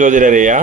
ஜோதிடர் ஐயா,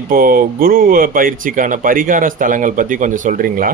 இப்போது குரு பயிற்சிக்கான பரிகார ஸ்தலங்கள் பற்றி கொஞ்சம் சொல்கிறீங்களா?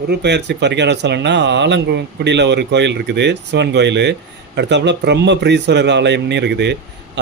குரு பயிற்சி பரிகார ஸ்தலம்னா ஆலங்குடியில் ஒரு கோயில் இருக்குது, சிவன் கோயில். அடுத்தாப்புல பிரம்மபுரீஸ்வரர் ஆலயம்னு இருக்குது.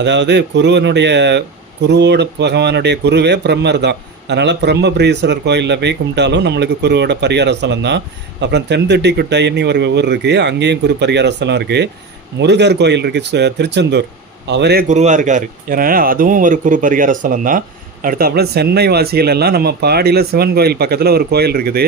அதாவது குருவோட பகவானுடைய குருவே பிரம்மர் தான். அதனால் பிரம்மபுரீஸ்வரர் கோயிலில் போய் கும்பிட்டாலும் நம்மளுக்கு குருவோட பரிகார ஸ்தலம் தான். அப்புறம் தென்தொட்டி குட்டைன்னு ஒரு ஊர் இருக்குது, அங்கேயும் குரு பரிகார ஸ்தலம் இருக்குது. முருகர் கோயில் இருக்குது திருச்செந்தூர், அவரே குருவாக இருக்கார், ஏன்னா அதுவும் ஒரு குரு பரிகார ஸ்தலம் தான். அடுத்தாப்புல சென்னை வாசிகள் எல்லாம் நம்ம பாடியில் சிவன் கோயில் பக்கத்தில் ஒரு கோயில் இருக்குது,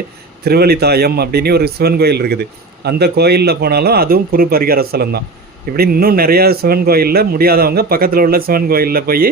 திருவள்ளித்தாயம் அப்படின்னு ஒரு சிவன் கோயில் இருக்குது. அந்த கோயிலில் போனாலும் அதுவும் குரு பரிகார ஸ்தலம் தான். இப்படி இன்னும் நிறையா சிவன் கோயிலில் முடியாதவங்க பக்கத்தில் உள்ள சிவன் கோயிலில் போய்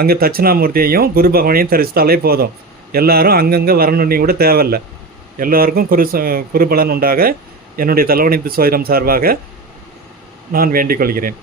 அங்கே தட்சிணாமூர்த்தியையும் குரு பகவானையும் தரிசித்தாலே போதும். எல்லாரும் அங்கங்கே வரணுன்னு கூட தேவையில்லை. எல்லோருக்கும் குரு பலன் உண்டாக என்னுடைய தலைவனிப்பு சோதிடம் சார்பாக நான் வேண்டிக் கொள்கிறேன்.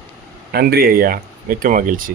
நன்றி ஐயா, மிக்க மகிழ்ச்சி.